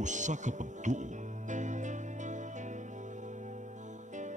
Usa ka pagtuo,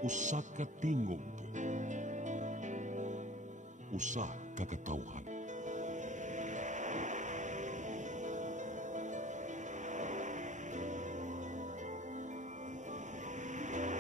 usa ka tingog, usa ka katawhan.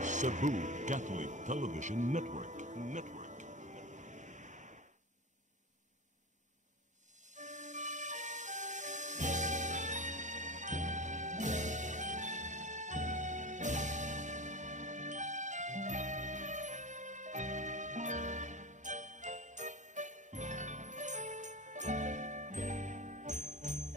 Cebu Catholic Television Network.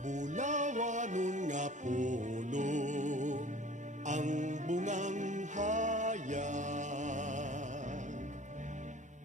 Bulawanon nga pulo ang bungang hayag,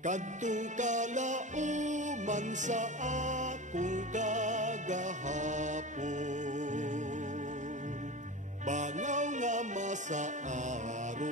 kadtong kalauman sa akong kagahapon. Bangaw nga masaaron,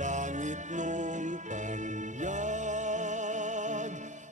langit nung tanyag,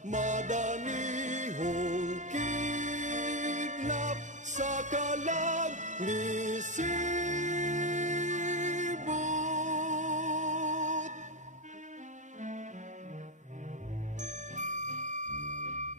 madanihong kidnap sa kalag ni sibot.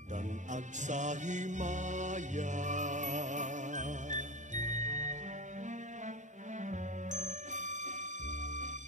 Danag sa himaya,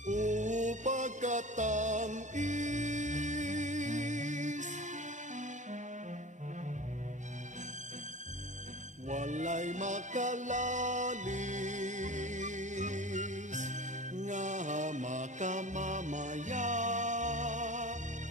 o pagkatamis, walay makalalis nga makamamaya,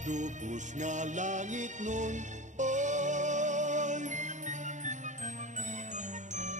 dugos nga langit nun oy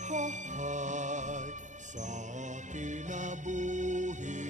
hahay sa kinabuhi.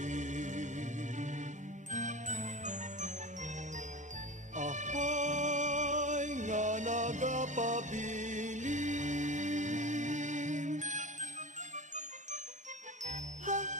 Ahay nga nagapabilin,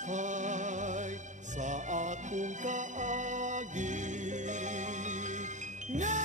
hahay sa akong kaagi, nga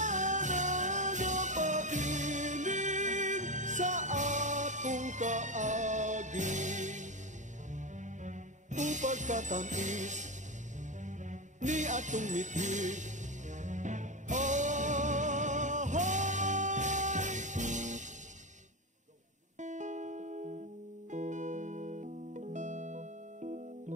nagapabilin sa akong kaagi. Upag katamis ni atong mithi,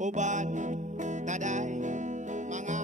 uban taday mga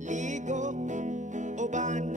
ligo, uban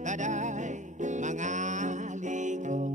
taday mga ligo,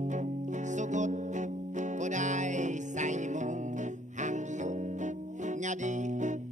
sugot koday sa imong hangyo, nga di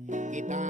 kita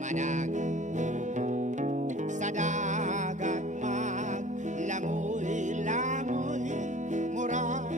managbugo sa dagat maglangoy-langoy, murag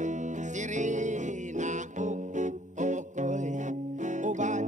sirena ug okoy, uban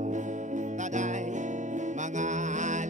taday mga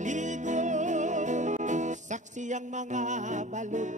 ligo, saksi ang mga balot,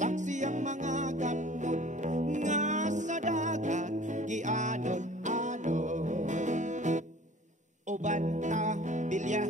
saksi ang mga gamot, nga sa dagat gianod-anod. Uban tabilya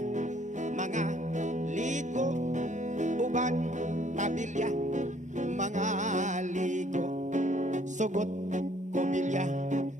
mga ligo, uban tabilya mga ligo, sugot kubilya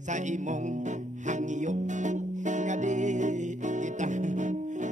sa imong hangyo, nga di kita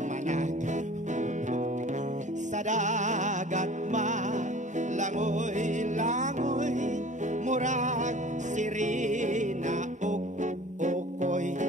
managbugo sa dagat malangoy-langoy, murag sirena ug okoy,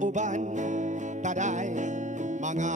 uban taday mga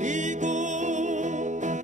ligo,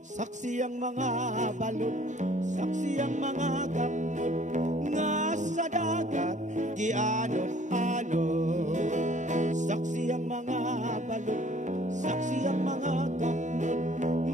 saksi ang mga balot, saksi ang mga gamot, nga sa dagat gianod-anod. Saksi ang mga balot, saksi ang mga gamot,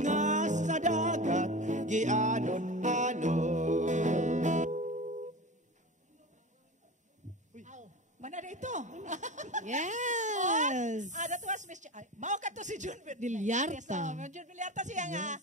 nga sa dagat gianod-anod. Mana dito? Yes. That was Miss Mao ka to si June Villarta. June Villarta siya nga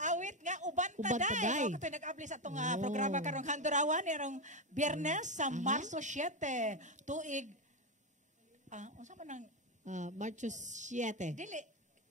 awit nga uban Uban taday. taday. O katoy nag-abli sa atong programa karong Handurawan erong Biyernes sa Marso 7 tuig unsa man ang Marcho 7. dili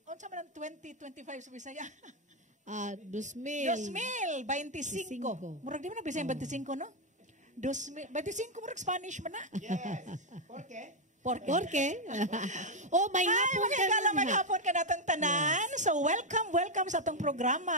unsa man ang 2025 sa Bisaya? 2000. 2025. Murag di mo na bisa yung 25, no? 25 murag Spanish man na. Yes. Porque? Porque? Oh, may Ay, hapon ka. magkakala may hapon ka natong tanan. So, welcome sa atong programa.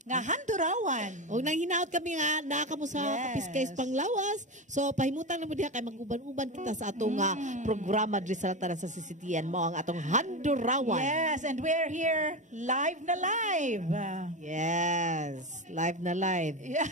Nga Handurawan. O nang hinaot kami nga nakamo sa Yes. Kapiskays Panglawas. So pahimutan na mo diha kay maguban-uban kita sa atong programa diri sa Tara sa CCTN mo ang atong Handurawan. Yes, and we're here live na live. Yes, live na live. Yeah.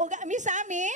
O Miss Ami,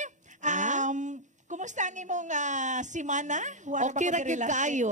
kumusta ang imong simana? Wala Okay ba ra gyud relax? kaayo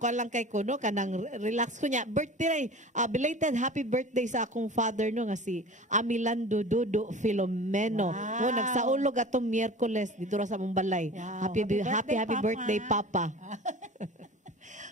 kuan lang kay kuno kanang relax ko nya birthday belated happy birthday sa akong father no nga si Amilando Dodo Filomeno. Wow. Mo nagsaulog atong Miyerkules dito ra sa among balay. Wow. Happy birthday Papa.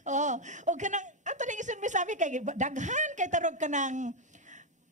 Oh, o kanang ato ning isun mi sabi kay daghan kay tarog kanang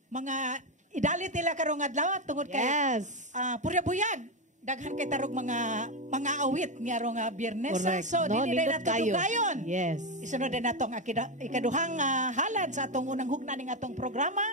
mga idalit nila karong adlaw tungod kay Yes. purya buyag. Daghan kay tarog mga awit nga rong Biyernes. Correct. So No, dinhi nindot nato kayo. dugayon. Yes. Isunod din natong ikaduhang halad sa atong unang hugna ning atong programa.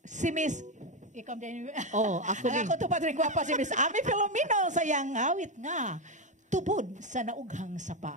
Si Miss ikaw din. Oh, ako din. Ako tupad rin gwapa si Miss Ami Filomeno sa iyang awit nga tubod sa naughang sapa.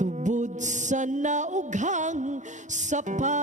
Tubod sa naughang sapa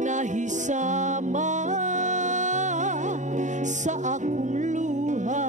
nahisama sa akong luha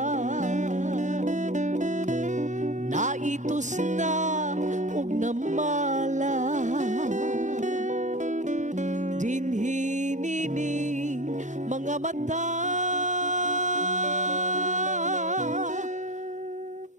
naitos na ug namala dinhi nining mga mata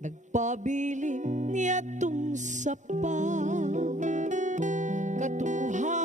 nagpabilin niya tung sapa katuhaw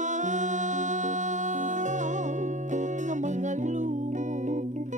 nga mga lumot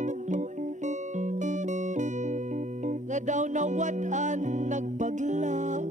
nga daw nawad-an nagpaglao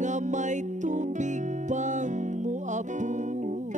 nga may tubig pang muabot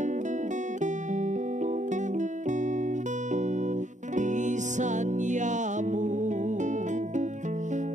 bisan yamo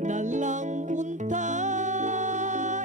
nalang unta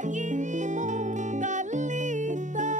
imong dalitan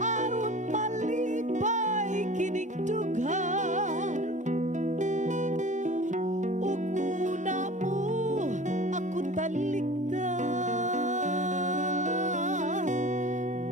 aron malipay kining dughan ug una mo ako talikdan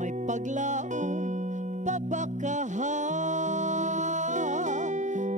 may paglaom babakaha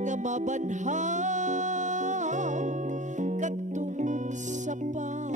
nga mabanhaw kadtong sapa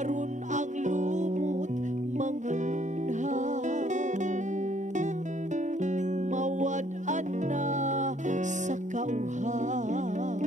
aron ang lumot mangunhaw mawad-an na sa kauhaw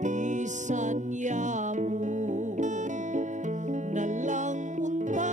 bisan yamo nalang unta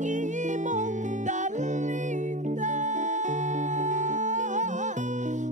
imong dalitan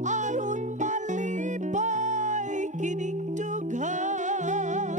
aron malipay kining dughan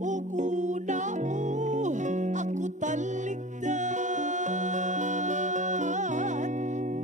ug una mo ako talikdan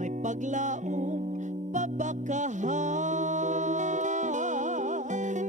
may paglaom babakaha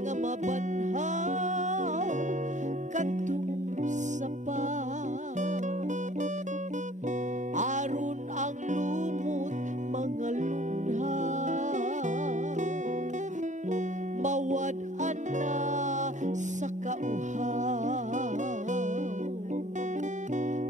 nga mabanhaw kadtong sapa aron ang lumot mga lunhaw mawad-an na sa kauhaw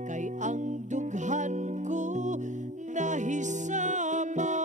kay ang dughan ko nahisama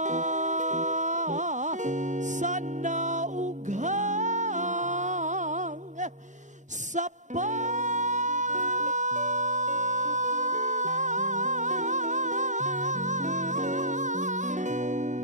sa naughang sapa.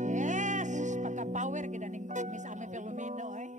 Yes, pagka-power gid ning Miss Ami Filomeno ay.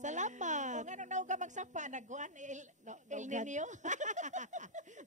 Salamat. Kung ano na ka magsapa nagkuan El Naughan. Nino.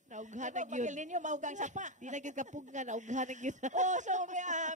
Naughan na Pag gyud. El Nino maugang sapa. Di na gyud kapugngan, naughan na gyud. Oh, so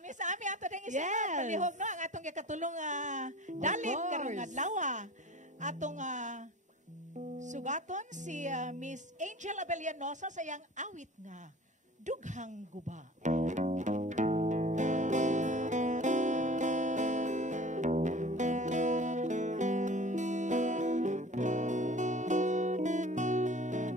Miss Ami ato ding isa Yes. palihog no ang atong gikatulong dalit Of karong course. adlaw. Atong sugaton si Miss Angel Abellanosa sa iyang awit nga Dughang Guba.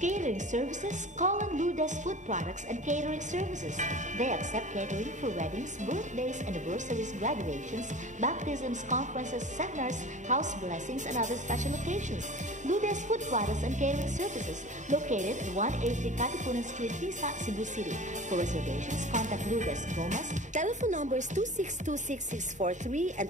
Catering services, call on Lourdes Food Products and Catering Services. They accept catering for weddings, birthdays, anniversaries, graduations, baptisms, conferences, seminars, house blessings, and other special occasions. Lourdes Food Products and Catering Services, located at 180 Katipunan Street, Pisa, Cebu City. For reservations, contact Lourdes Gomez. Telephone numbers 2626643 and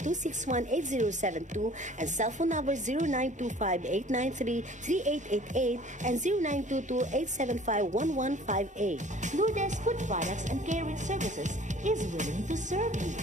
2618072 and cell phone number 0925-893-3888 and 0922-875-1158. Lourdes Food Products and Catering Services is willing to serve you.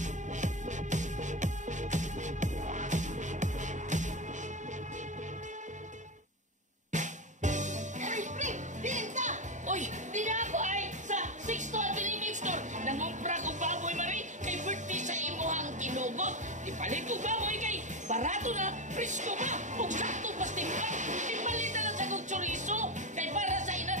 Uy, di na ako ay sa 6 to Avenue Store. Nangumpra ko baboy mari kay birthday sa imuhang tinugot. Ipalit ko baboy kay barato na, presko pa, ug sakto pas timbang. Ipalit na lang sa kong chorizo kay para sa inan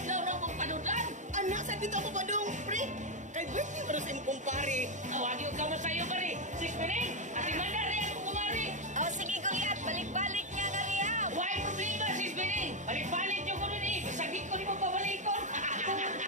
dito mo ba dong, pre? Kay birthday ko na sa imong kumpare. Awag yung kamo sa'yo, pare. 6 minutes, ati mandar rin ako kumari. O sige kuya, balik-balik niya na riya. Why problema, 6 minutes? Balik-balik yung ko nun eh. Sagit ko ni mo pabalikon.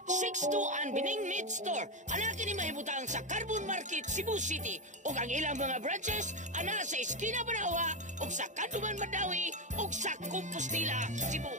6 ang Bining Meat Store. Ana kini mahibutang sa Carbon Market, Cebu City. Ug ang ilang mga branches ana sa Esquina Banawa, ug sa Kanduman Madawi, ug sa Compostela, Cebu.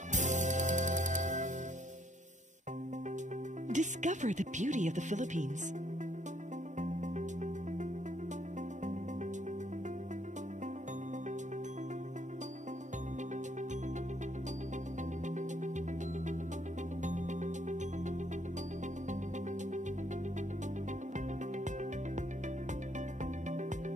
Discover the beauty of the Philippines.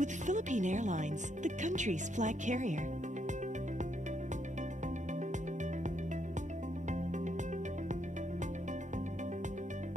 With Philippine Airlines, the country's flag carrier.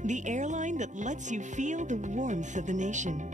The airline that lets you feel the warmth of the nation.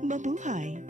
Mabuhay!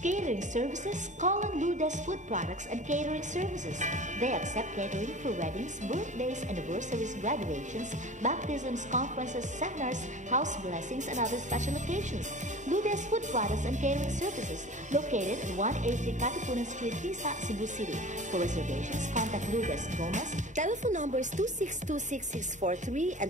Catering services, call on Lourdes Food Products and Catering Services. They accept catering for weddings, birthdays, anniversaries, graduations, baptisms, conferences, seminars, house blessings, and other special occasions. Lourdes Food Products and Catering Services, located at 183 Katipunan Street, Tisa, Cebu City. For reservations, contact Lourdes Gomez. Telephone numbers 2626643 and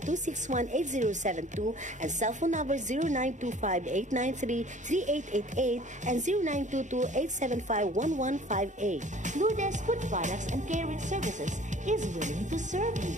2618072 and cell phone number 0925-893-3888 and 0922-875-1158. Lourdes Food Products and Catering Services is willing to serve you.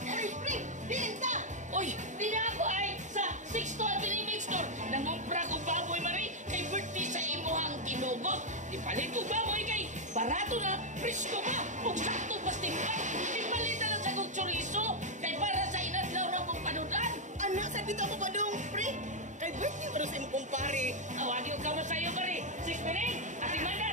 Ay, pre, binta! Uy, di na ako ay sa 6 to Biling Store. Nangumpra ko baboy mari kay birthday sa imuhang kinugot. Ipalit ko baboy kay barato na, presko na, ug sakto pastimpan. Ipalit na lang sa kong chorizo kay para sa inadlaw na kong panudan. Anak, sa dito mo ba dong, pre? Kay birthday ko na sa imong kumpare. Awag yung kamo sa'yo, pare. 6 minutes, ati mandar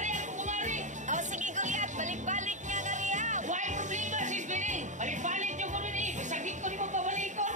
rin ako kumari. O sige kuya, balik-balik niya na riya. Why problema, 6 minutes? Balik-balik yung ko nun eh. Sagit ko ni mo pabalikon.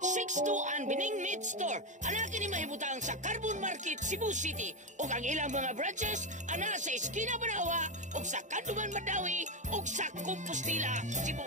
6 ang Bining Meat Store. Ana kini mahibutang sa Carbon Market, Cebu City. Ug ang ilang mga branches ana sa Esquina Banawa, ug sa Kanduman Madawi, ug sa Compostela, Cebu.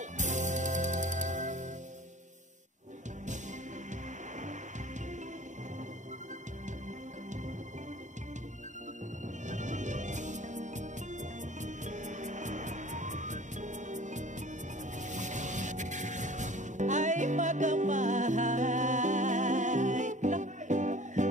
Ay magamahay.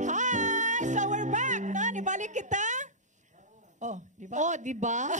Hi! So we're back, no? Nibalik kita. Oh, di ba? Oh, di ba?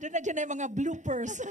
Doon na dyan yung mga bloopers.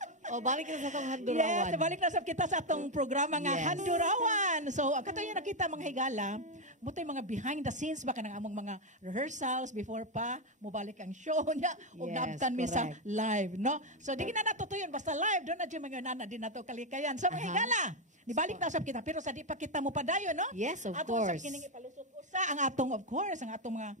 O, balik na sa itong handurawan. Yes, balik na sa kita sa atong programa nga Yes. Handurawan. So, kato yung nakita mga higala, buto yung mga behind the scenes, baka nang among mga rehearsals before pa, mubalik ang show niya, o Yes, nabtan mi sa correct. live, no? So, di na natutuyon, basta live, doon na dyan mga nana, di na to kalikayan. So, mga higala, nibalik na sa kita, pero sa di pa kita mo padayon, no? Yes, of Atong course. sa kining ipalusot usa, ang atong, of course, ang atong mga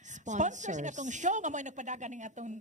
sponsors ng atong show, nga mo nagpadagan ng atong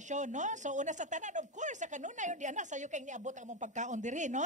show, no? So, una sa tanan, of course, sa kanunay, di ana, sa'yo kay niabot ang mong pagkaon diri, no?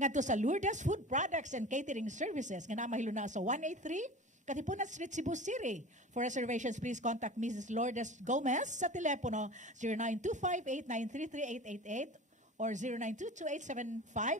Ngadto sa Lourdes Food Products and Catering Services, nga namahilo na sa 183, Katipunan Street, Cebu City. For reservations, please contact Mrs. Lourdes Gomez sa telepono 0925-893-3888 or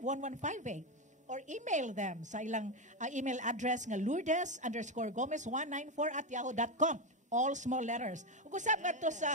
0922-875-1158. Or email them sa ilang email address nga lourdes_gomez194@yahoo.com. All small letters. Ug usab ngadto sa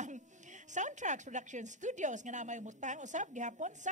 Soundtracks Production Studios nga namay mutang usab gihapon sa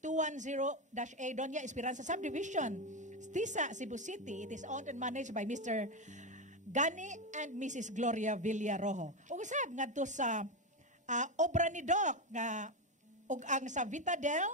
210-A Doña Esperanza Subdivision, Tisa, Cebu City. It is owned and managed by Mr. Gani and Mrs. Gloria Villarojo. Ug usab ngadto sa obra ni Doc nga ug ang sa Vitadel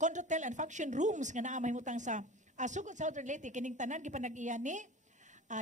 Condotel and Function Rooms nga naa mahimutang sa Sugod Southern Leyte kining tanan gipanag-iya ni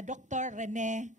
Dr. Rene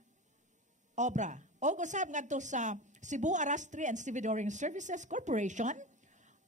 obra. O usab ngadto sa Cebu Arastri and Stevedoring Services Corporation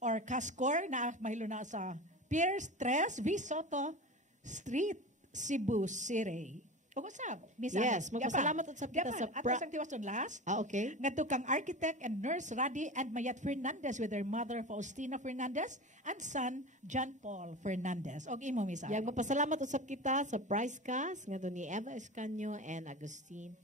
or CASCOR na mahilo na sa Piers 3 V Soto Street, Cebu City. O usab, Yes, magpasalamat sa kita sa Ato sang tiwas last. okay. Ngadto kang architect and nurse Radi and Mayat Fernandez with their mother Faustina Fernandez and son John Paul Fernandez. Og imo misa. Yang magpasalamat usab kita sa prize cast ngadto ni Eva Escanio and Agustin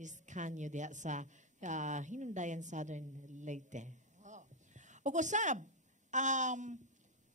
Escanio diha sa Hinundayan Southern Leyte. Ug usab,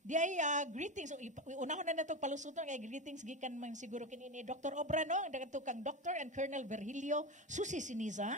di ay greetings. Unahon na nato palusuton kay greetings gikan man siguro kini ni Dr. Obra no, dagadto kang Dr. and Colonel Virgilio Susi Siniza,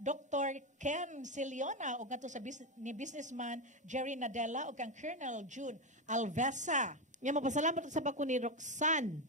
Dr. Ken Ciliona ug ngadto sa ni businessman Jerry Nadella ug kang Colonel June Alvesa. Yang magpasalamat sa bako ni Roxanne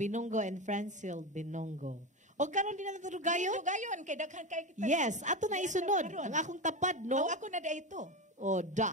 Binongo and Francil Binongo. O karon din na natudugayon? Dugayon kay daghan kay kita. Yes, ato na isunod. Ang akong tapad, no? Ako na da ito. O da.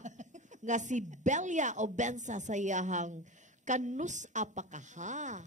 Nga si Belia Obensa sa iyahang Kanus Apakaha.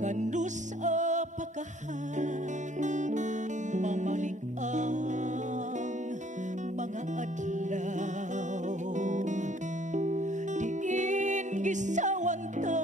Kanus apakaha mamalik ang mga adlaw diin gisawan ta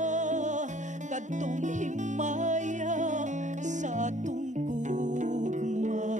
kadtong himaya sa atong gugma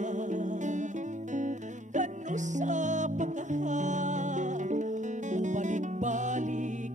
kanus apakaha balik-balik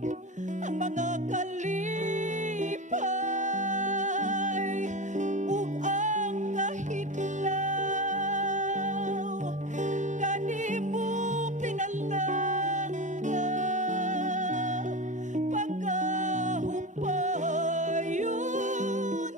ang mga kalipay ug ang kahitlaw kanimo pinalangga pagkahupayon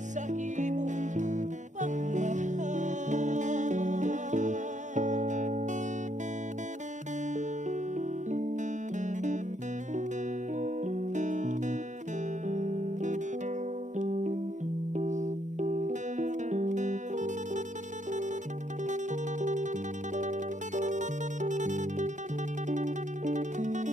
sa imong pagmahal.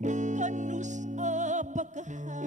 Kanus apakaha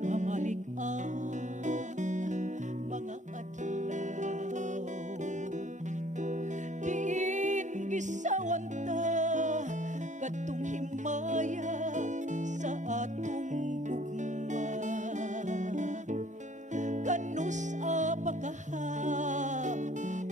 mamalik ang mga adlaw diin gisawan ta kadtong himaya sa atong ugma kanus apakaha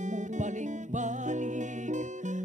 mubalik-balik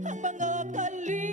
ang mga kalipay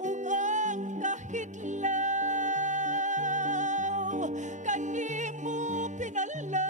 ug ang kahitlaw kanimo pinalangga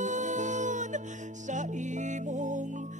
pagkahupayon sa imong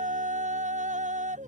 pagmahal.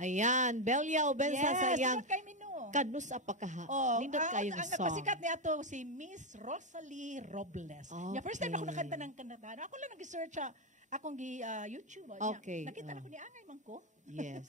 Ayan, Belia Obensa sa iyang kay Mino. Kanus Apakaha. Oh, Nindot kayong ang song. nagpasikat niya to si Miss Rosalie Robles. Yeah, first time ako Okay. nakanta ng kanata. Ako lang nag-search akong YouTube. Okay, Nakita na ko ni Angay man ko. Yes.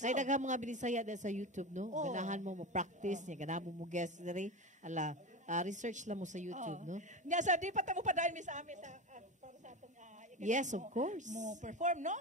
Nay daghang mga binisaya din sa YouTube, no? Oh. Ganahan mo practice niya, ganahan mo guest diri. Ala, research lang mo sa YouTube, no? Nya sa di pa ta mo padayon mi sa amin sa para sa atong Yes, of course. mo perform no.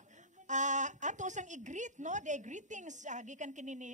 Ato sang i-greet no, the greetings gikan kini ni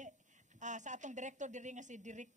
sa atong director diri nga si Direk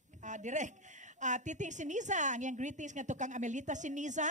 Titing Siniza, ang iyang greetings nga kang Amelita Siniza,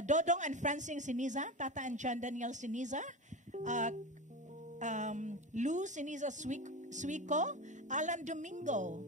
Dodong and Francine Siniza, Tata and John Daniel Siniza, Lou Siniza Suico, Alan Domingo,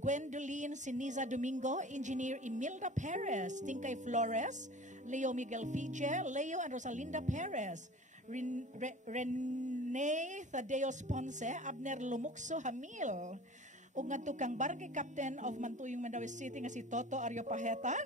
Gwendolyn Siniza Domingo, Engineer Imelda Perez, Tinkay Flores, Leo Miguel Fije, Leo and Rosalinda Perez, Rene Thaddeus Ponce, Abner Lumukso Hamil, ug ngadto kang Barangay Captain of Mantuyong Mandawi City nga si Toto Aryo Pajeta,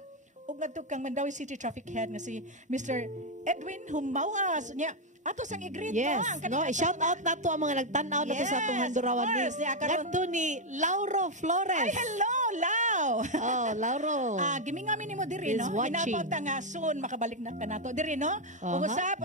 ug ngadto kang Mandawi City Traffic Head nga si Mr. Edwin Humawas nya ato sang i-greet Yes, ang no, kanang shout out na to ang mga nagtanaw na to sa atong Handurawan of course. Yeah, karon- Ngadto ni Lauro Flores. Ay, hello, Lau. Oh, Lauro. Gimingami nimo diri Is no. watching. Hinapot nga soon makabalik na kanato diri no. Uh-huh. Ug usab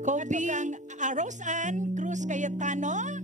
Kobe. ngadto kang Rose Ann Cruz Cayetano,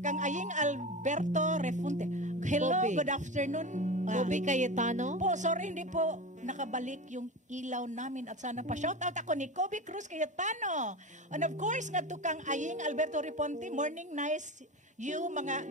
kang Aying Alberto Refunte. Hello, Kobe. good afternoon. Kobe Cayetano. Po, sorry hindi po nakabalik yung ilaw namin at sana pa shout out ako ni Kobe Cruz Cayetano. And of course, ngadto kang Aying Alberto Reponte, morning nice you mga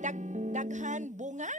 daghan bunga.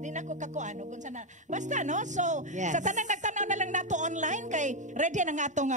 Di na ko kakuano kung sana. Basta no. So, Yes. sa tanang nagtanaw na lang nato online kay ready na nga atong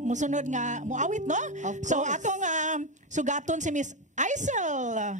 musunod nga muawit no. Of So course. atong sugaton si Miss Aisel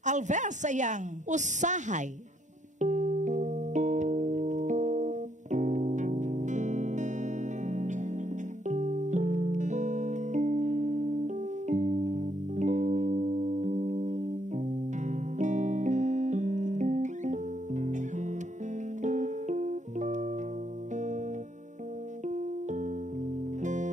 Alves sayang. Usahay.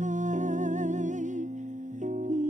Usahay,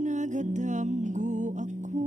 nagadamgo ako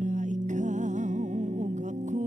nga ikaw ug ako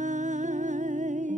nagahigugmay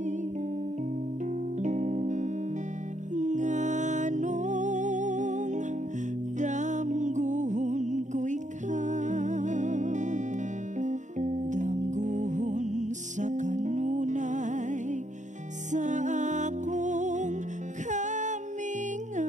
nganong damguhon ko ikaw damguhon sa kanunay sa akong kamingaw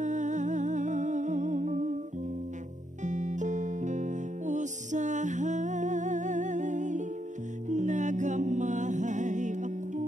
usahay nagamahay ako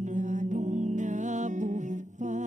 nganong nabuhi pa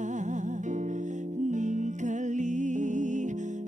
ning kalibutan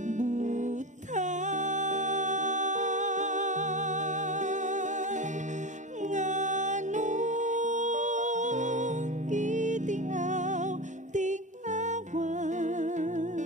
nganong gitingaw-tingawan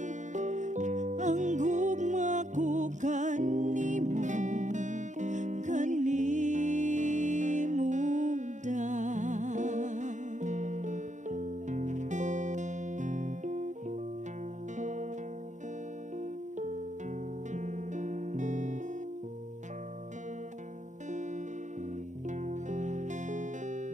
ang gugma ko kanimo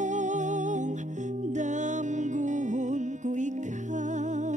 nganong damguhon ko ikaw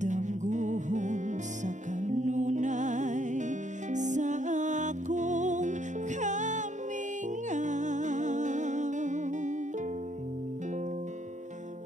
damguhon sa kanunay sa akong kamingaw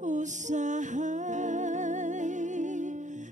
usahay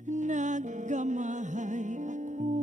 naggamahay ako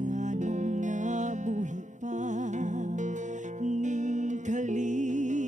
nganong nabuhi pa ning kalibutan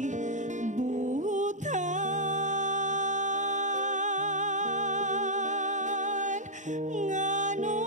nganong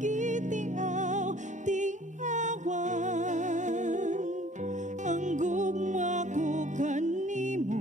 gitingaw-tingawan ang gugma ko kanimo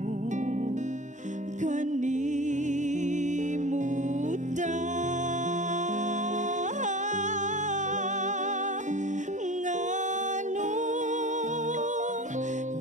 nganong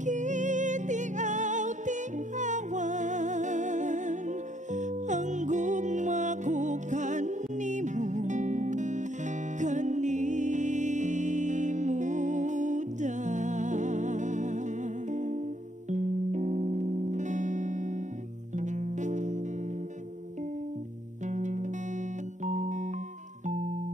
gitingaw-tingawan ang gugma ko kanimo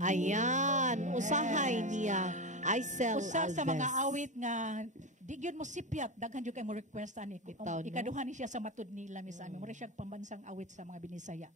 Ayan, usahay niya. Aisel Usa sa Alves. mga awit nga di gyud mo sipiat daghan jud kay mo request ani ko. Bitaw, no? Ikaduha ni siya sa matud nila misami. Mura siya pambansang awit sa mga Binisaya.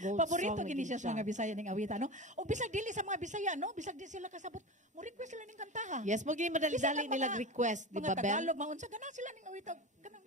Gold Paborito song gini lagi siya sa mga Bisaya ning awita no. O bisag dili sa mga Bisaya no, bisag di sila kasabot. Mo request sila ning kanta ha. Yes, mo gini madali-dali Bisag ang nilag mga- request, di Mga ba, Bel? Tagalog maunsa gana sila ning awita ganang.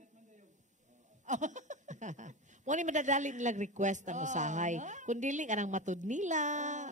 Mo ni madadali nilang request ang usahay. Kung dili ka nang matud nila,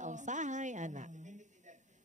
usahay, ana.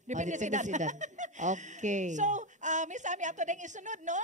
Depende sa edad. Okay. So, Miss Ami, ato ding isunod, no?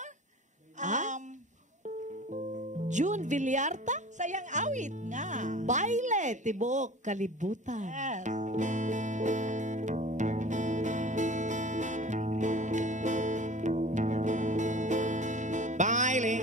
June Villarta, Sayang awit nga. baile, tibok, kalibutan. Yes. Baile,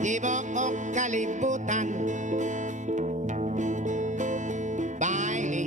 tibok o kalibutan. Baile,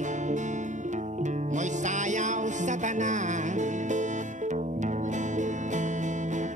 mo'y sayaw sa tanan.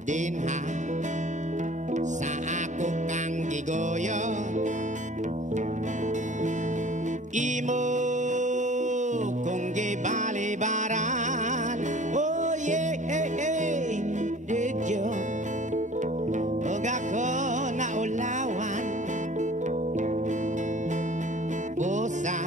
Dinha, sa ako kang gigoyo. Imo kung gibalibaran. Oh yeah, hey, hey, did you? Huwag ako naulawan. Busa,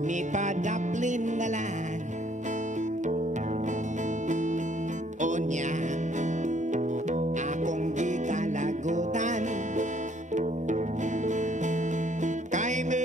mi padaplin na lang. Onya, akong gikalagutan. Kay me,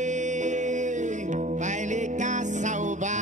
balik ka sa uban.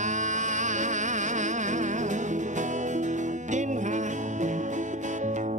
Dinha,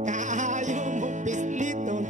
kaayong mong pisliton.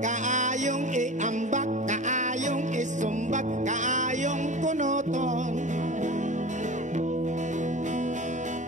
Kaayong iambak, kaayong isumbat, kaayong kunoton.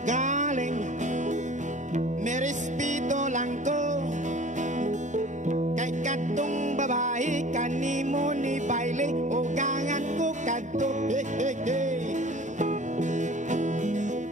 Galing, may respeto lang ko. Kay katong babae, kanimo ni baile, ugangan ko kadto. Hey, hey, hey.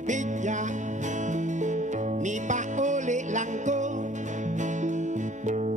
Bidya, mi pauli lang ko.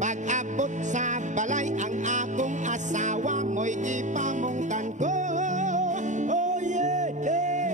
Pag-abot sa balay, ang akong asawa mo'y ipamungtan ko. Oh yeah, yeah.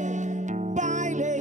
Baile,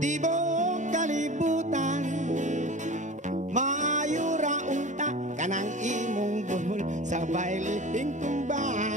tibok kalibutan. Maayo ra unta kanang imong buhol sa baile tumban.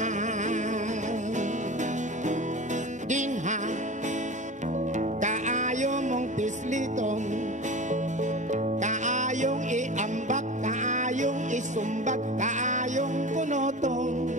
Dinha, kaayo mong tislitong. Kaayong iambak, kaayong isumbat, kaayong kunotong.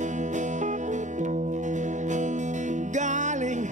Galing,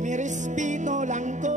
may respeto lang ko.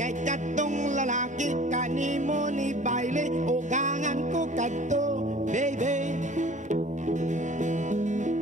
Kay katong lalaki, kanimo ni baile, ugangan ko kadto, baby.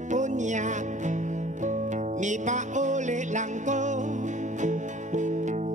Unya, mi pauli lang ko.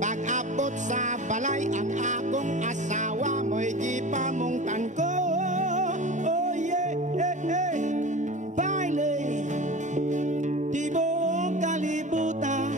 Pag-abot sa balay, ang akong asawa mo'y ipamungtan ko. Oh yeah, hey, hey. Baile, tibok kalibutan.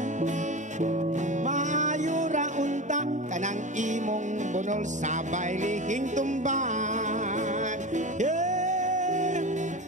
Maayo ra unta kanang imong bunol sa baile tumban. Yeah,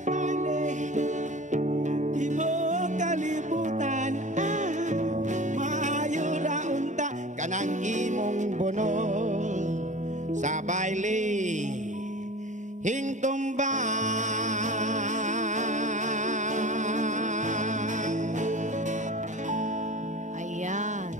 baile, tibok kalibutan. Maayo ra unta kanang imong bunol sa baile tumban. Ayan.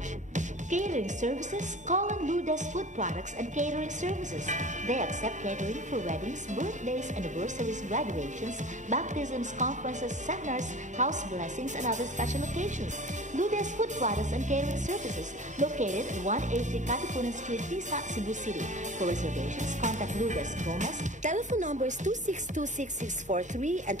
Catering services, call on Lourdes Food Products and Catering Services. They accept catering for weddings, birthdays, anniversaries, graduations, baptisms, conferences, seminars, house blessings, and other special occasions. Lourdes Food Products and Catering Services, located at 180 Katipunan Street, Tisa, Cebu City. For reservations, contact Lourdes Gomez. Telephone numbers 2626643 and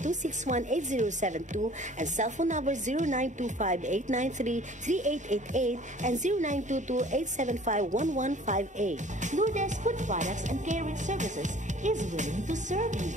2618072 and cell phone number 0925-893-3888 and 0922-875-1158. Lourdes Food Products and Catering Services is willing to serve you.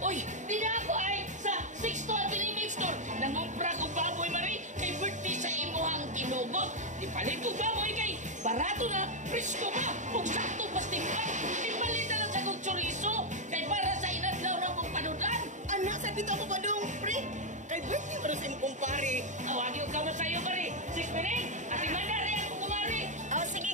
Oy, di na ako ay sa 6 Avenue Meat Store. Nangumpra ko baboy mari kay birthday sa imuhang tinugot. Di palit ko baboy kay barato na, presko pa, ug sakto pastimpan. Ipalita lang sa kong chorizo, kay para sa inadlaw na mong panudan. Anak, sa dito mo ba dong, pre? Kay birthday mo rin kumpare. Awagi yung kama sa'yo, pare. 6 minutes, at imanda rin ako kumari. Oh, sige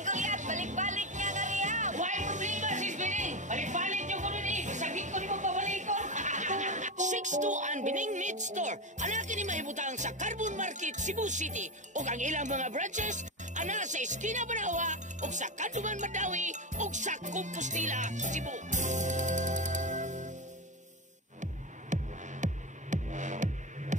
Goliath, balik-balik niya nga riya. Why problema, 6 minutes? Balik-balik yung kuno ni, sakit ko ni mo pabalikon. 6 ang Bining Meat Store. Anak ni mahibutang sa Carbon Market, Cebu City. O ang ilang mga branches, ana sa Esquina Banawa, o sa Kanduman Madawi, o sa Compostela, Cebu.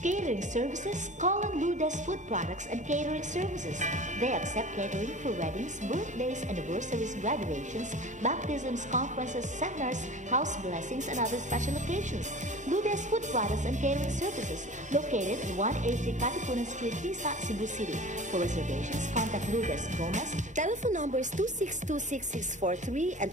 Catering services, Colin Lourdes Food Products and Catering Services. They accept catering for weddings, birthdays, anniversaries, graduations, baptisms, conferences, seminars, house blessings, and other special occasions. Lourdes Food Products and Catering Services, located at 183 Katipunan Street, Tisa, Cebu City. For reservations, contact Lourdes Gomez. Telephone numbers 2626643 and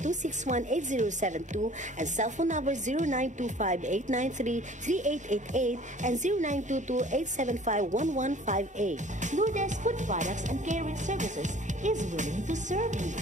2618072 and cell phone number 0925-893-3888 and 0922-875-1158. Lourdes Food Products and Catering Services is willing to serve you.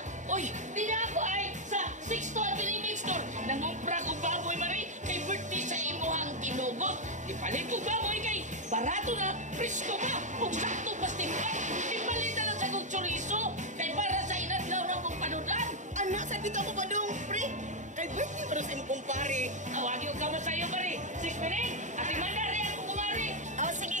Oy, di na ako ay sa 6 ang Bining Meat Store. Nangumpra ko baboy, Mari, kay birthday sa imuhang tinugot. Ipalit ko baboy kay barato na, presko pa, ug sakto pastimpan. Ipalita lang sa kong chorizo, kay para sa inadlaw na mong panudan. Anak, sa dito mo ba dong, pre? Kay birthday mo rin kumpare. Awagi yung kama sa'yo, Mari. 6 minutes, at imanda rin ako kumari. Oh, sige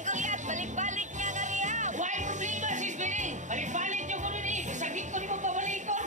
Goliath, balik-balik niya nga riya. Why problema, 6 minutes? Balik-balik yung kuno ni, sakit ko ni mo pabalikon.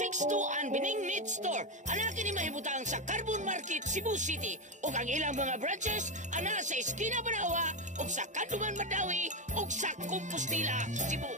6 ang Bining Meat Store. Anak ni mahibutang sa Carbon Market, Cebu City. O ang ilang mga branches, ana sa Esquina Banawa, o sa Kanduman Madawi, o sa Compostela, Cebu.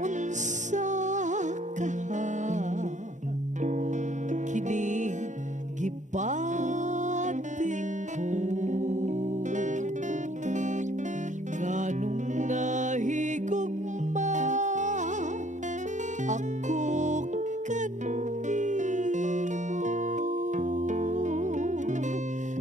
Unsa ka kining gibati ko nganong nahigugma ako kanimo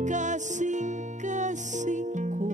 kasing-kasing ko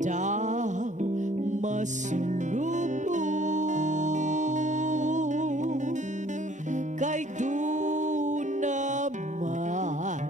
daw masulubong kay do naman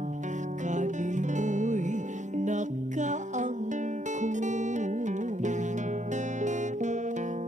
kanimoy nakaangko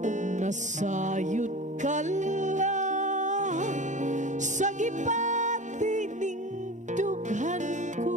ug nasayod ka lang sa gibati ning dughan ko.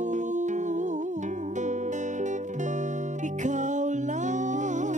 Ikaw lang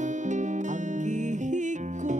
ang gihigugma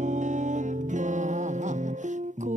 ko.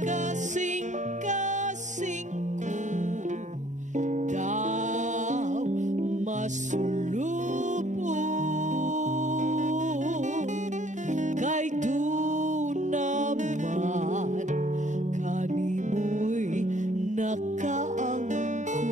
Kasing-kasing ko daw masulubong kay do naman kanimoy nakaangko.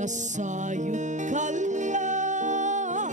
Nasayod ka lang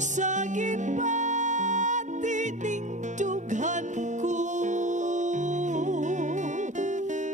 sa gibati ning dughan ko.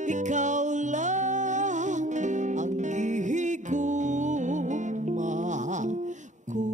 Ikaw lang ang gihigugma ko.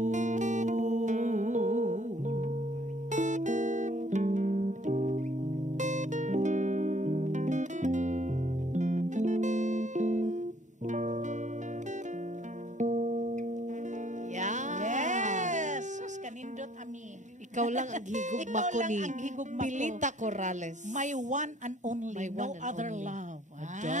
Ami. Ikaw lang ang higugma Ikaw ko lang ni ang higugma ko. Pilita Corrales. My one and only, My no one and other only. love. Ada.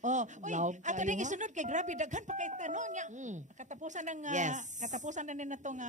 Oh, uy, Love ato kayo, ding ha? isunod kay grabe daghan pa kay tanong niya. Katapusan ng Yes. katapusan na nin atong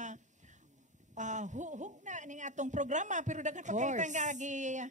hug na ning atong programa pero daghan pa kay course. tangagi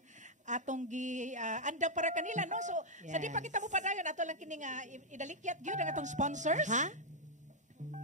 atong gi anda para kanila no. So sa di Yes. pa kita mo padayon ato lang kini nga idalikyat gyud ang atong sponsors. Ha?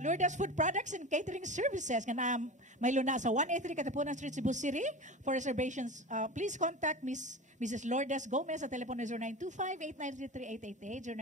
Lourdes Food Products and Catering Services nga na may luna sa 183 Katapunan Street, Cebu City. For reservations, please contact Mrs. Lourdes Gomez sa telepono 0925-8933-888,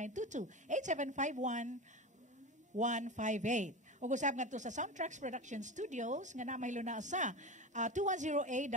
0922-8751-158. Ug usab nga to sa Soundtracks Production Studios nga na may luna sa 210A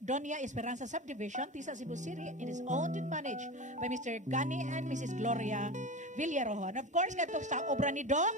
Doña Esperanza Subdivision, Tisa, Cebu City. It is owned and managed by Mr. Gani and Mrs. Gloria Villarojo. And of course, nga to sa obra ni Doc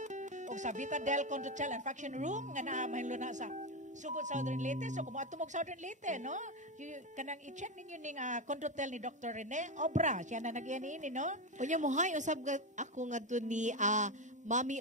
o sa Vita Del Condotel and Faction Room nga na may luna sa Sugod Southern Leyte. So kung atumog Southern Leyte, no? Kanang i-check ninyo ning condotel ni Dr. Rene Obra. Siya na nag-iani no? Unya mo hay usab ako nga to ni Mami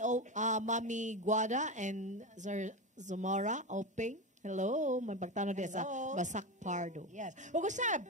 Guada and Sir Zamora Oping. Hello, may pagtanaw diya sa Basak Pardo. Yes. Ug usab,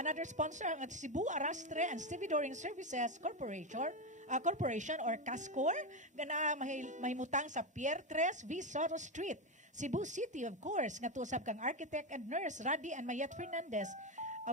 another sponsor ang Cebu Arrastre and Stevedoring Services Corporation or CASCOR gana mahimutang sa Pier 3 V. Soto Street, Cebu City, of course, nga tusab kang architect and nurse Radi and Mayet Fernandez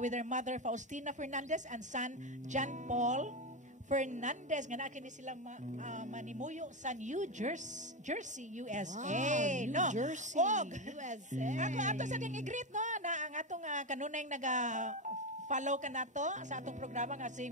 with their mother Faustina Fernandez and son John Paul Fernandez nga na kini sila manimuyo sa New Jersey, USA. Wow, no? New Jersey, USA. Ako ato sa ding i-greet no na ang atong kanunay follow ka na to sa atong programa nga si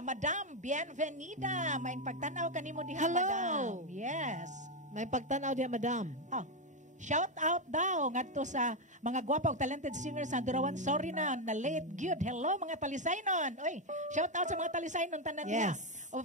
Madam Bienvenida. May pagtanaw kanimo diha, Hello. Madam. Yes. May pagtanaw diha, Madam. Oh. Shout out daw ngadto sa mga gwapa ug talented singers sa Durawan. Sorry na late gyud. Hello mga talisaynon. Oy, shout out sa mga talisaynon tanan niya. Yes. Oh,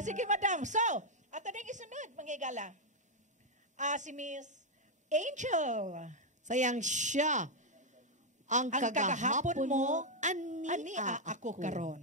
sige, Madam. So, ato ding isunod mga igala. Si Miss Angel. Sayang siya. Ang kagahapon mo, ani ako karon.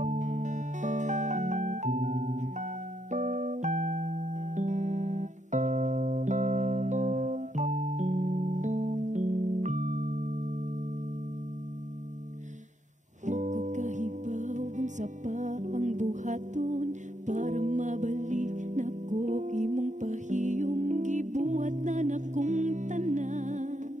Sa pa ang buhaton para mabalik na ko imong pahiyong gibuhat na nakong tanan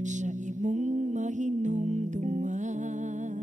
sa imong mahinumduman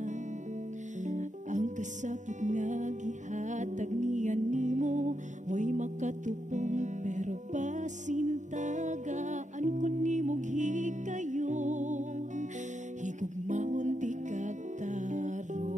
ang kasakit nga gihatag niya nimo way makatupong pero pasintagaan ko nimo hikayon higugmaon ti kagtaro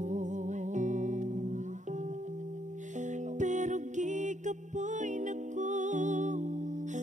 pero gikapoy nako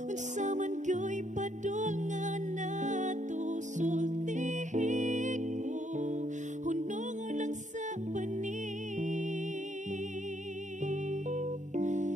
unsa man gyoy padol nga nato sultihi ko hunong lang sa bani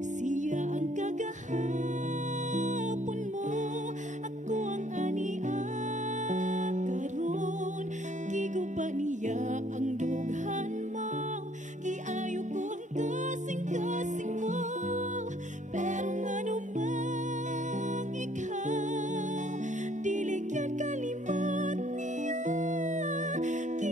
siya ang kagahapon mo ako ang ania karon giguba niya ang dughan mo giayo ko ang kasing-kasing mo pero nga naman ikaw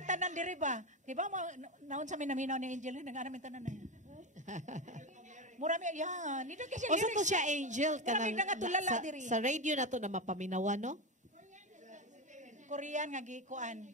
ang tanan diri ba? Di ba naon sa minaminaw ni Angel nang aramin tanan na. Murami yan. Nito kasi O sa to siya Angel Maraming nangatulala diri. sa radio na to na mapaminawan no? Korean nga gikuan.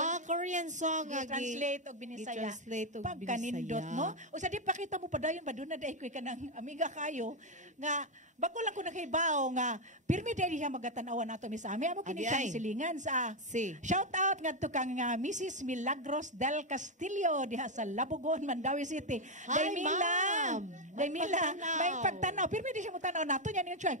Korean song nga translate og Binisaya. translate og Pagkanindot Binisaya. no. O sa di pakita mo padayon ba doon na dai ko kanang amiga kayo nga bago lang ko nakahibaw nga pirmi dai siya magatan-awan nato mi sa ami amo kini Abi, ay. silingan sa Si. shout out ngadto kang Mrs. Milagros del Castillo diha sa Labugon, Mandawi City. Hi, Mila. ma'am. Day Mila, Pagtanaw. may pagtanaw. Pirmi di siya mo tanaw nato niya niyo try.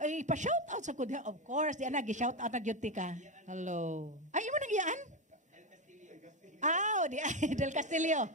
Ay pa shout out sa kudya of course di ana gi shout out na gyud ti ka. Hello. Ay imo nang iyaan? Di Del Castillo.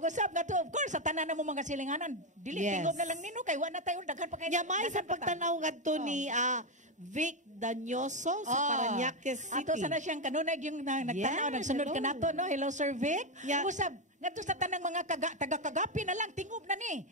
Gusap nga to. Of course, sa tanan na mo mga silinganan. Dili, Yes. tingog na lang nino. Kay wala tayo, daghan pa kayo. Yamay sa pagtanaw nga to ni Vic Danyoso sa Parañaque City. Ato sana siyang kanunay yung nagtanaw, nagsunod ka hello. nato, no? Hello, Sir Vic. Yeah. Gusap, nga to sa tanang mga taga-kagapi na lang, tingob na ni.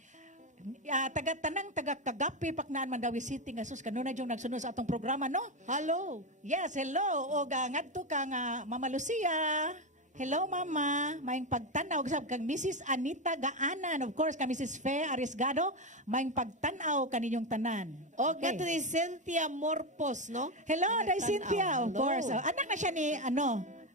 Taga-kagapi Paknaan, Mandawi City nga sus kanunay yung nagsunod sa atong programa, no? Hello. Yes, hello. O ngadto ka nga Mama Lucia. Hello, Mama. Maing pagtanaw sab kang Mrs. Anita Gaanan. Of course, ka Mrs. Fe Arisgado. Maing pagtanaw kaninyong tanan. Okay. Gato ni Cynthia Morpos, no? Hello, day Cynthia. Of Hello. course. Anak na siya ni,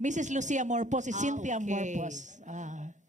Mrs. Lucia Morpos. Si Cynthia okay. Morpos.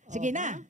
Sige na.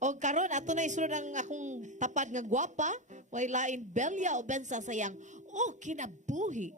O karon ato na isunod ang akong tapad nga gwapa. Way lain Belia o Bensa sayang. O kinabuhi.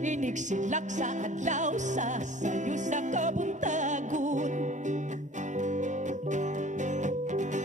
Inigsilak sa adlaw sa sayo sa kabuntagon.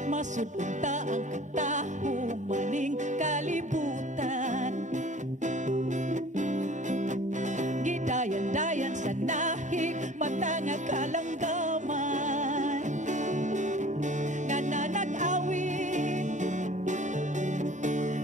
Masudunta ang katahumaning kalibutan. Gidayan-dayan sa nahig matanga kalanggaman. Nga nanag-awit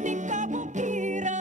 ning kabukiran.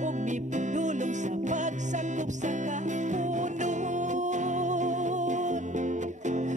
O mipudulong sa pagsakop sa kapunod.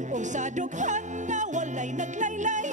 O sa dughan nga walay naglaylay.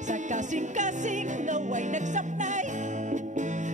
Sa kasing-kasing nga way nagsapnay.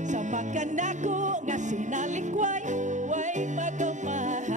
Sa makanako nga sinalikway, way magamahay.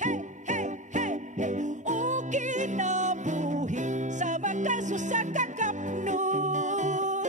Hey, hey, hey, hey. O kinabuhi sa makaso sa kakapnod.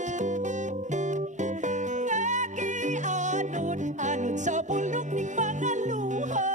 Nga gianod-anod sa bulok ning mga luha.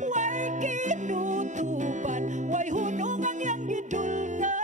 Way kinutupan, way hunong ang iyang gidulngan.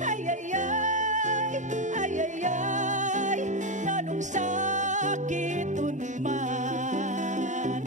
Ay, ay, ay, ay, ay, ay, nanong sakiton man.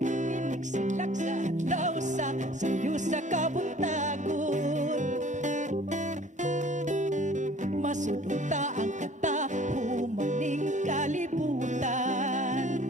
Inigsilak sa adlaw sa sayo sa kabuntagon. Masudunta ang katahumaning kalibutan.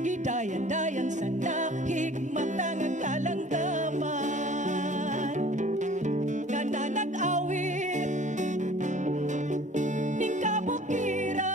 Gidayan-dayan sa nahig matangag kalanggaman. Nga nanag-awit ning kabukiran.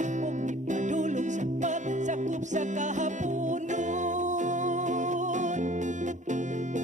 Huwag ipadulong sa pagsakop sa kahapunon.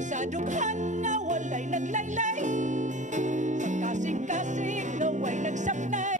Sa dughan nga walay naglaylay. Sa kasing-kasing nga way nagsaknay.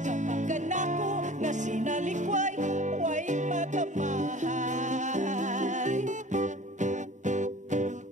Sa pagkanako nga sinalikway, way magamahay.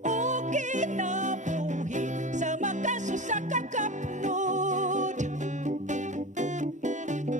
O kinabuhi sa makaso sa kakapnod.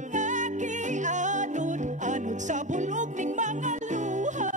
Nga gianod-anod sa bulog ning mga luha.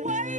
Way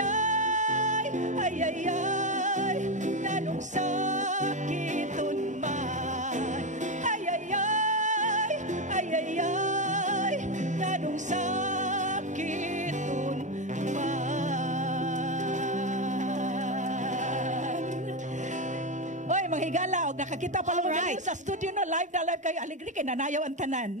mahigala og nakakita pa lang Alright. sa studio no live na live kayo aligri kay nanayaw ang tanan.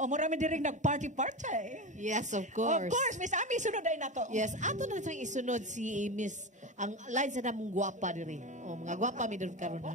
O mo rami diri nag-party. Yes, of Of course. course, Miss Ami sunod ay nato. Yes, ato na siyang isunod si Miss ang line sa namong gwapa diri. O mga gwapa mi diri karon ha.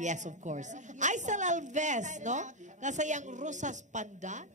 Yes, of course. Aisel Alves, no? Nasayang Rosas Pandan.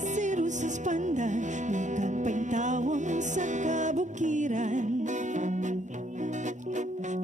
Si Rosas Pandan, ikan paintawang sa kabukiran.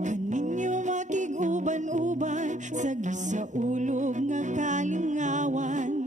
Kaninyo makiguban-uban sa gisaulog nga kalingawan.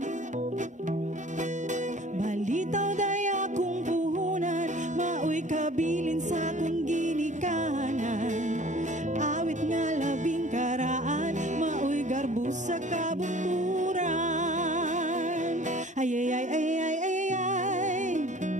Balitaw daya kong puhunan, maoy kabilin sa kong ginikanan. Awit nga labing karaan, maoy garbo sa kabuturan. Ay ay ay ay ay ay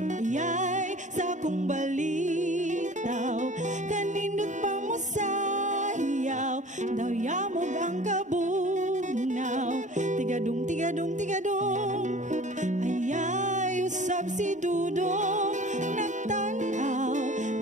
ay ay sa kong balitaw, kanindot pa mo sayaw, daw yamog ang kabunaw. Tigadong tigadong tigadong, ay ay usab si Dudong, nagtanaw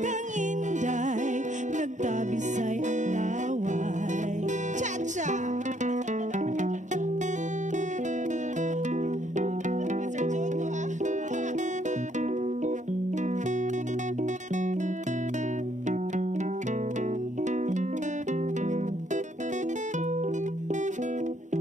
kang inday, nagtabisay ang laway. Cha-cha!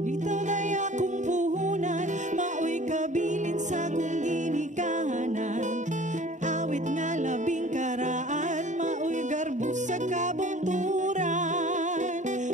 Litaw daya kong puhunan, maoy kabilin sa kong ginikanan. Awit nga labing karaan, maoy garbo sa kabunturan.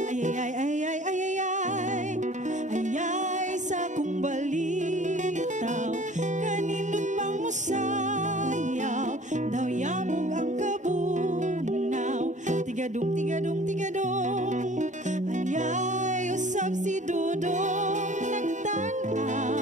Ay ay ay ay ay ay ay ay ay sa kong balitaw, kaninot pang musayaw, daw yamog ang kabunaw. Tigadong tigadong tigadong, ay ay usab si Dudong, nagtanaw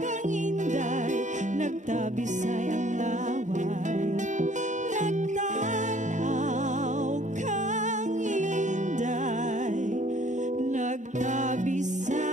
kang inday, nagtabisay ang laway. Nagtanaw kang inday, nagtabisay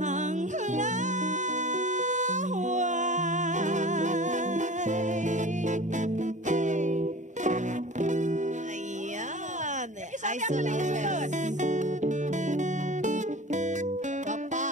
ang laway. Ayan. Isa niya Aisel pala yung Alves. sunod. Papa.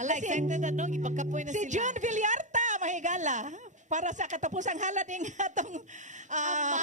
Ala, excited na no? Ipagkapoy na Si sila. June Villarta mahigala para sa katapusang halad ng atong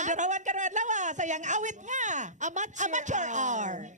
adarawan karon adlaw sayang awit nga amateur hour.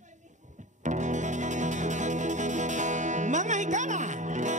Mga higala,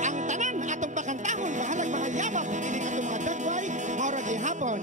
ang tanan atong pakantahon bahalag mga yabak ini atong mga dagway mora gihapon.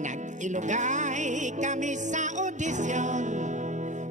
Nag-ilugay kami sa audition,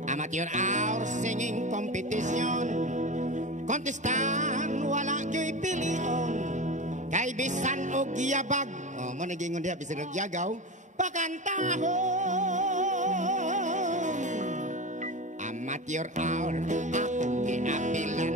amateur hour singing competition. Kontestan wala kay pilion, kay bisan og yabag. Oh, mo nagingon diha bisan og yagaw pakantahon. Amateur hour akong ginapilan.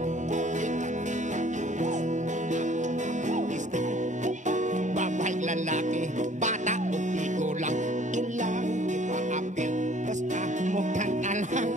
Babay lalaki, bata o igulang, ilang ipaapil, basta mukhang alang.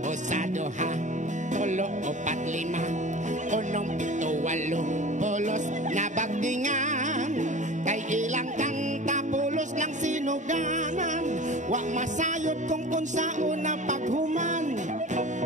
Osado ha, tolo o patlima, unong pito walo, polos na bagdingan. Kay ilang kanta, pulos lang sinuganan, wak masayot kung unsa una paghuman.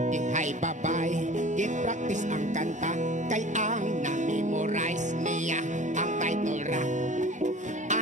Ihay babay, i-practice ang kanta, kay ang na-memorize niya ang title ra.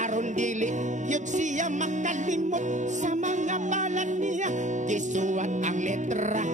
Aron dili, yun siya makalimot sa mga balat niya, gisuwat ang letra.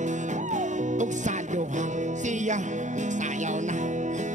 Ug sa duha siya sayaw na,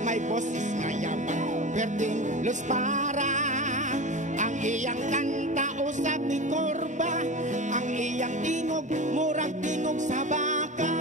may boses nga yabang, pwerdeng luz para. Ang iyang kanta usab ni korba, ang iyang tingog murag tingog sa baka.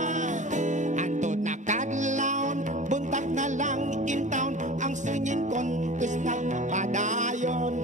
Antod na kadlawon, buntag na lang in town, ang singing contest na padayon.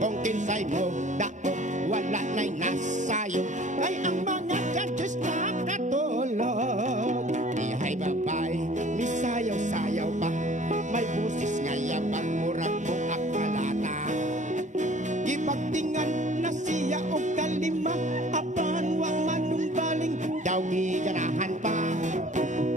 Kung kinsay mo daot, wala na'y nasayo, ay ang mga judges na katulog. Ihay babay, misayaw-sayaw pa, may busis nga yabang murag mo akalata. Ipagtingan na siya o kalima, apan wang manumbaling, daw giganahan pa.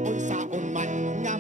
Unsaon man nga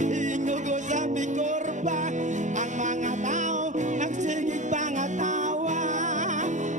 Ingog sa bikorba, ang mga tao nagsigig pangatawa.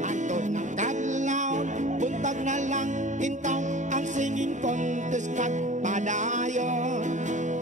Antod ng kadlaw, buntag na lang intaw ang singing contest kat padayon.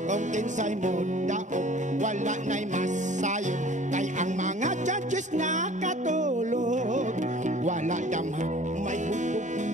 Kung kinsay mo daog, wala na'y masayo. Kay ang mga judges nakatulog, wala damhan may hukog.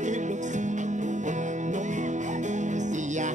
Ilog sa siya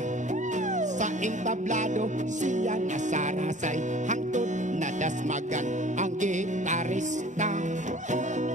sa entablado, siya nasarasay. Hangtod na dasmagan ang gitarista.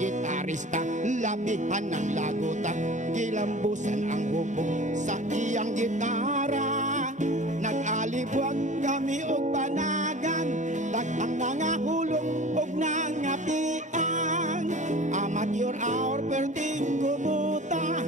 Gitarista, labihan ng laguta, gilambusan ang hubog sa iyang gitara. Nag-alibwag kami og panagan, daghang mga hulong og nangapian. Amateur hour perting gumuta,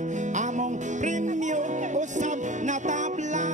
among premyo usab na tabla.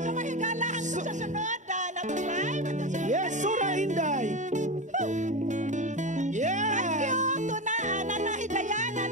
So mahigalaan ko sa sunod na live. Yes, Sura Inday. Yeah. Thank you to Hidayan na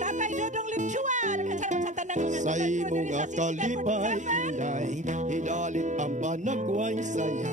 Tatay Dodong Limchuan. Sa tanang Sa imong kalipay, Inday, hidalit ang panagway saya.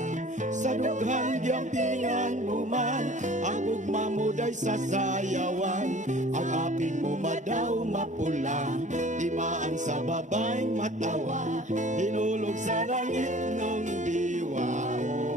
Sa dughang giampingan mo man, ang ugma mo day sa sayawan. Ang aping mo madaw mapula, timaan sa babay matawa. Hinulog sa langit ng diwa,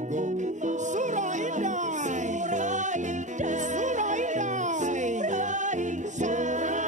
ugok. Sura Inday! Sura Inday! Sura Inday! Sura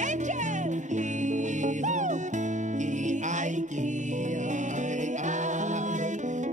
Angel!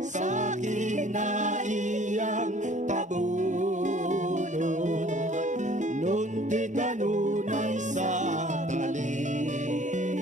sa kinaiyang tabunod, nun di kanunay sa talipay,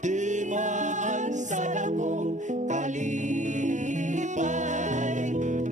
di maan sa dakong kalipay,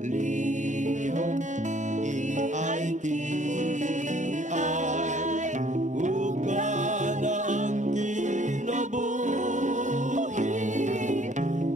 lihok iay kiay, uga na ang kinabuhi,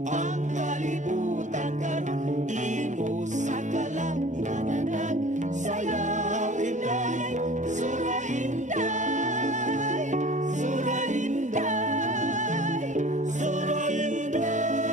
ang kalibutan karon di mo sa kalanganan. Sayaw Inday, Sura Inday, Sura Inday, Sura Inday.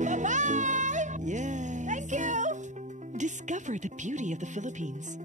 Bye-bye! Yes. Thank you! Discover the beauty of the Philippines.